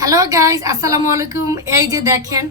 Hello guys, আসসালামু আলাইকুম। এই যে দেখেন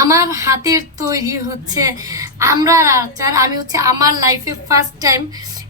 আমার হাতের তৈরি হচ্ছে আমড়ার আচার। আমি হচ্ছে আমার লাইফে ফার্স্ট টাইম,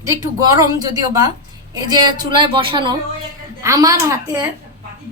এটা একটু গরম যদিও বা, এই যে চুলায় বসানো আমার হাতে,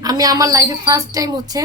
আমি আমার লাইফে ফার্স্ট টাইম হচ্ছে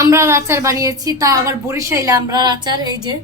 আমড়ার আচার বানিয়েছি, তা আবার বরিশাইলে আমড়ার আচার। এই যে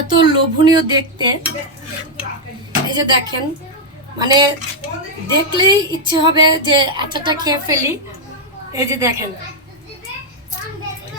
এত লোভনীয় দেখতে, এই যে দেখেন, মানে দেখলেই ইচ্ছে হবে যে আচারটা খেয়ে ফেলি। এই যে দেখেন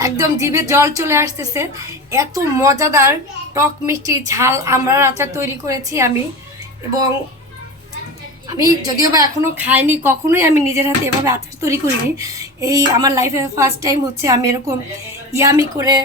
একদম জিভে জল চলে আসতেছে, এত মজাদার টক মিষ্টি ঝাল আমড়ার আচার তৈরি করেছি আমি। এবং আমি যদিও বা এখনও খাইনি, কখনোই আমি নিজের হাতে এভাবে আচার তৈরি করিনি। এই আমার লাইফে ফার্স্ট টাইম হচ্ছে আমি এরকম ইয়ামি করে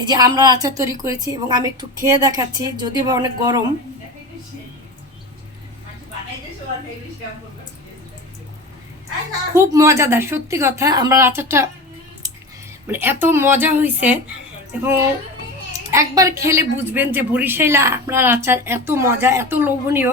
এই যে আমড়ার আচার তৈরি করেছি। এবং আমি একটু খেয়ে দেখাচ্ছি, যদিও বা অনেক গরম। খুব মজাদার, সত্যি কথা। আমড়ার আচারটা মানে এত মজা হয়েছে, এবং একবার খেলে বুঝবেন যে বরিশাইলা আপনার আচার এত মজা, এত লোভনীয়।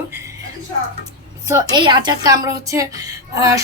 সো এই আচারটা আমরা হচ্ছে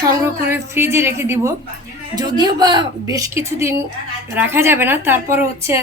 সংগ্রহ করে ফ্রিজে রেখে দিব। যদিও বা বেশ কিছুদিন রাখা যাবে না, তারপর হচ্ছে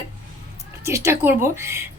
চেষ্টা করব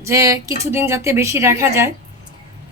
যে কিছুদিন যাতে বেশি রাখা যায়।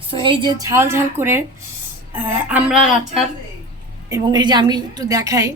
সো এই যে ঝাল ঝাল করে আমড়ার আচার, এবং এই যে আমি একটু দেখাই,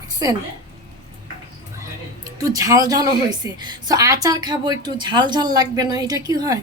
দেখছেন একটু ঝাল ঝালও হয়েছে। সো আচার খাবো, একটু ঝাল ঝাল লাগবে না, এটা কি হয়?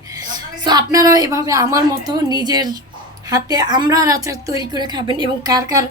সো আপনারাও এভাবে আমার মতো নিজের হাতে আমড়ার আচার তৈরি করে খাবেন। এবং কার কার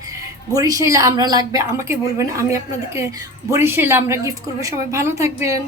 বরিশাইলে আমড়া লাগবে আমাকে বলবেন, আমি আপনাদেরকে বরিশাইলে আমরা গিফট করবো। সবাই ভালো থাকবেন।